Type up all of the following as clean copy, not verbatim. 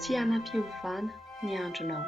Tsy hanam-piovana ny andronao,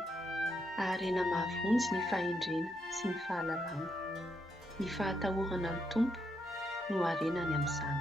aharena mahavonjy ny fahendrena sy ny fahalalana. Ny fahatahorana ny Tompo no harenany amin'izany.